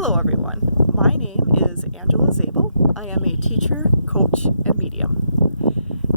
Hello everyone, my name is Zabel. I am a teacher, coach, and medium.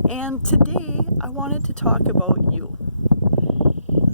And today I wanted to talk about you.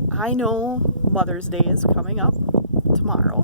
I know Mother's Day is coming up tomorrow,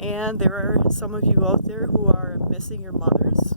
and there are some of you out there who are missing your mothers,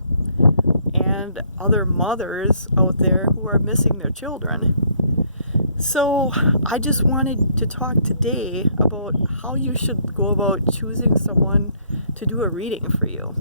and other mothers out there who are missing their children. So I just wanted to talk today about how you should go about choosing someone to do a reading for you.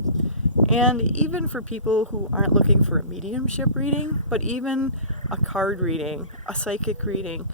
And even for people who aren't looking for a mediumship reading, but even a card reading, a psychic reading,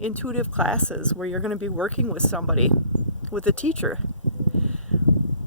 intuitive classes where you're going to be working with somebody, with a teacher.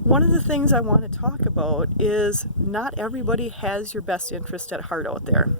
One of the things I want to talk about is not everybody has your best interest at heart out there.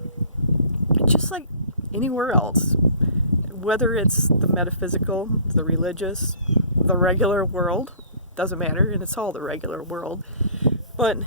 Just like anywhere else. Whether it's the metaphysical, the religious, the regular world, doesn't matter, and it's all the regular world. But,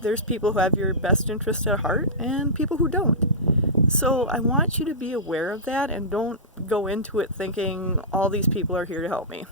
there's people who have your best interest at heart and people who don't. So I want you to be aware of that and don't go into it thinking all these people are here to help me.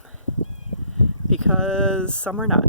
Because some are not.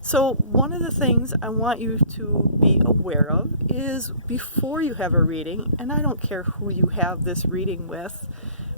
So one of the things I want you to be aware of is before you have a reading, and I don't care who you have this reading with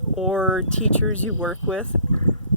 or teachers you work with,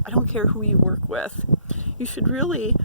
I don't care who you work with, you should really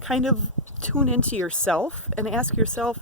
kind of tune into yourself and ask yourself,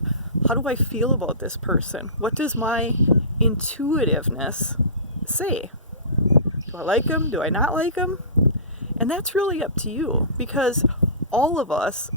how do I feel about this person? What does my intuitiveness say? Do I like them? Do I not like them? And that's really up to you, because all of us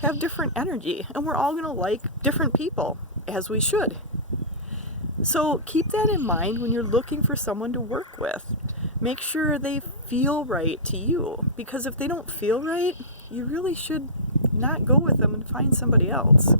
have different energy, and we're all going to like different people, as we should. So keep that in mind when you're looking for someone to work with. Make sure they feel right to you, because if they don't feel right, you really should not go with them and find somebody else.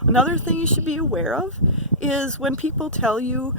Another thing you should be aware of is when people tell you,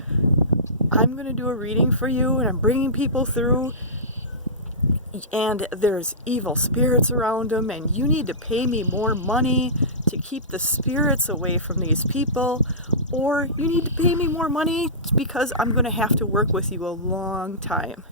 I'm going to do a reading for you and I'm bringing people through, and there's evil spirits around them, and you need to pay me more money to keep the spirits away from these people, or you need to pay me more money because I'm going to have to work with you a long time.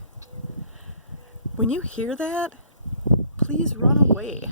When you hear that, please run away.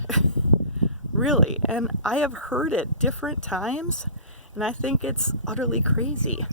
Really. And I have heard it different times, and I think it's utterly crazy.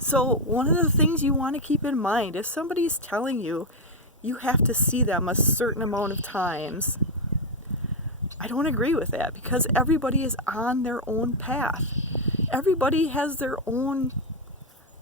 So one of the things you want to keep in mind, if somebody's telling you you have to see them a certain amount of times, I don't agree with that, because everybody is on their own path. Everybody has their own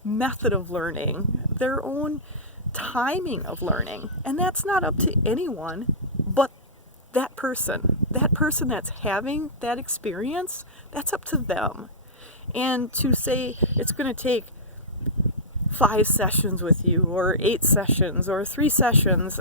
method of learning, their own timing of learning, and that's not up to anyone but that person. That person that's having that experience, that's up to them. And to say it's going to take 5 sessions with you, or 8 sessions, or 3 sessions,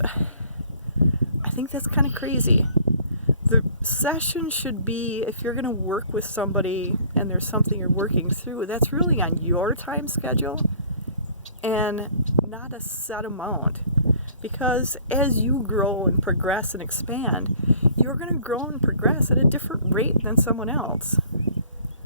I think that's kind of crazy. The session should be, if you're going to work with somebody and there's something you're working through, that's really on your time schedule and not a set amount. Because as you grow and progress and expand, you're going to grow and progress at a different rate than someone else.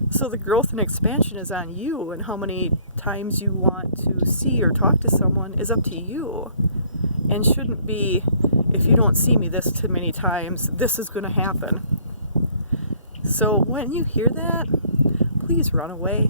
So the growth and expansion is on you, and how many times you want to see or talk to someone is up to you, and shouldn't be, if you don't see me this too many times, this is going to happen. So when you hear that, please run away.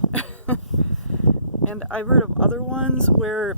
And I've heard of other ones where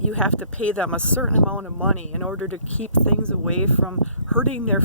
you have to pay them a certain amount of money in order to keep things away from hurting your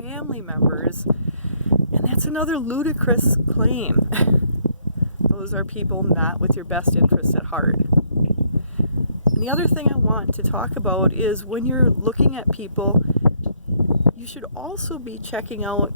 family members. And that's another ludicrous claim. Those are people not with your best interests at heart. And the other thing I want to talk about is when you're looking at people, you should also be checking out,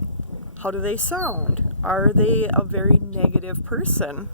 how do they sound? Are they a very negative person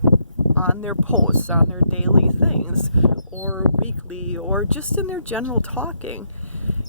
on their posts, on their daily things, or weekly, or just in their general talking?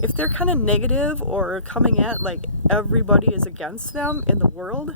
If they're kind of negative or coming at like everybody is against them in the world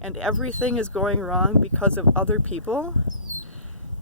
and everything is going wrong because of other people,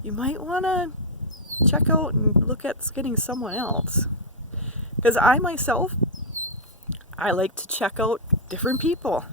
you might want to check out and look at getting someone else. Because I myself, I like to check out different people.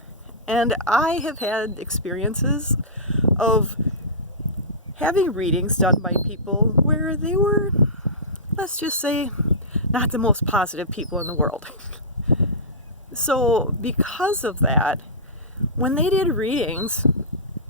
And I have had experiences of having readings done by people where they were, let's just say, not the most positive people in the world. So because of that, when they did readings,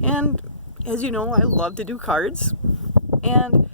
and as you know, I love to do cards, and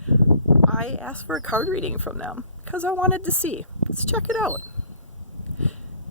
I asked for a card reading from them because I wanted to see. Let's check it out.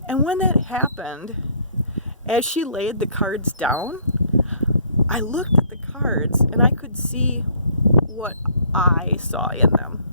And when that happened, as she laid the cards down, I looked at the cards and I could see what I saw in them.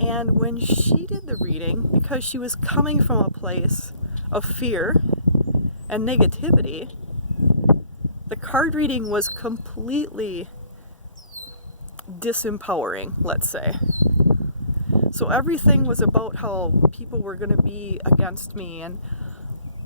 And when she did the reading, because she was coming from a place of fear and negativity, the card reading was completely disempowering, let's say. So everything was about how people were going to be against me, and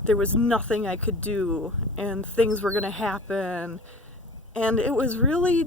there was nothing I could do, and things were going to happen. And it was really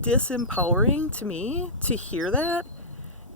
disempowering to me to hear that.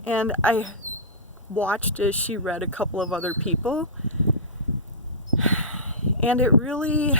And I watched as she read a couple of other people, and it really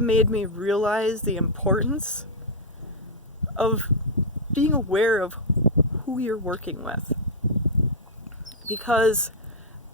made me realize the importance of being aware of who you're working with. Because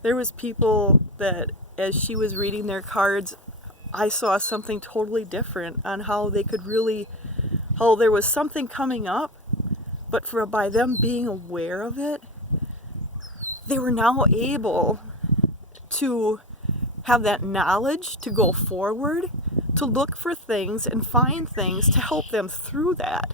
there was people that, as she was reading their cards, I saw something totally different on how they could really, how there was something coming up, but by them being aware of it, they were now able to have that knowledge to go forward, to look for things and find things to help them through that,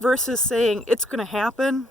versus saying, it's going to happen,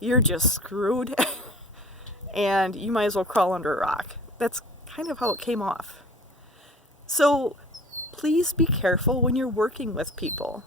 you're just screwed, and you might as well crawl under a rock. That's kind of how it came off. So please be careful when you're working with people.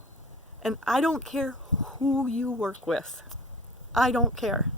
And I don't care who you work with. I don't care.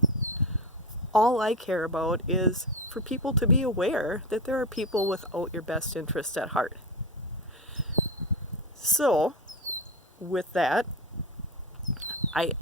All I care about is for people to be aware that there are people without your best interest at heart. So, with that, I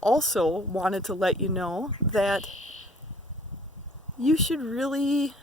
also wanted to let you know that you should really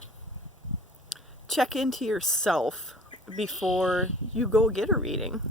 check into yourself before you go get a reading.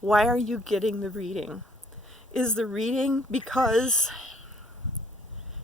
Why are you getting the reading? Is the reading because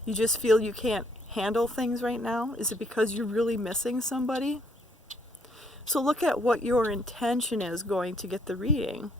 you just feel you can't handle things right now? Is it because you're really missing somebody? So look at what your intention is going to get the reading.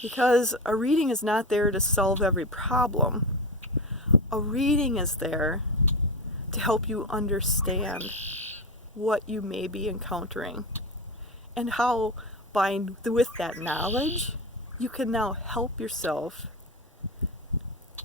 Because a reading is not there to solve every problem. A reading is there to help you understand what you may be encountering, and how with that knowledge you can now help yourself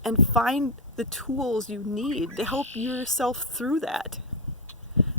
and find the tools you need to help yourself through that.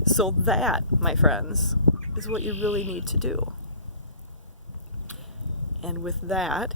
So that, my friends, is what you really need to do. And with that,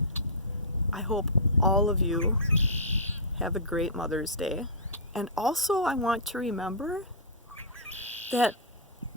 I hope all of you have a great Mother's Day. And also, I want to remember that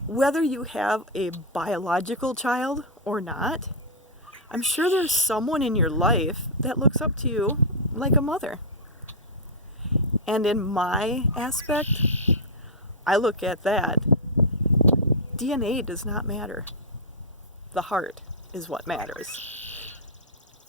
whether you have a biological child or not, I'm sure there's someone in your life that looks up to you like a mother. And in my aspect, I look at that. DNA does not matter. The heart is what matters.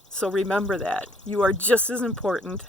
So remember that. You are just as important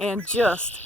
and just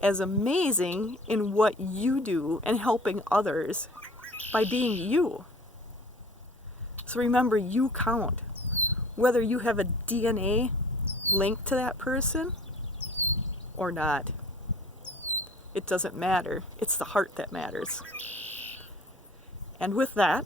as amazing in what you do and helping others by being you. So remember, you count. Whether you have a DNA link to that person or not, it doesn't matter. It's the heart that matters. And with that,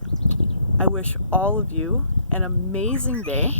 I wish all of you an amazing day.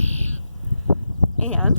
And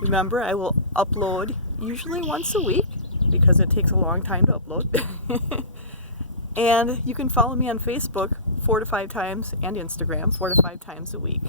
remember, I will upload usually once a week because it takes a long time to upload. And you can follow me on Facebook 4 to 5 times and Instagram 4 to 5 times a week.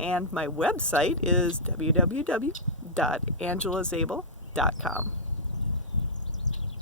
And my website is www.angelazabel.com.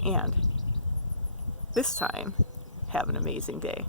And this time, have an amazing day.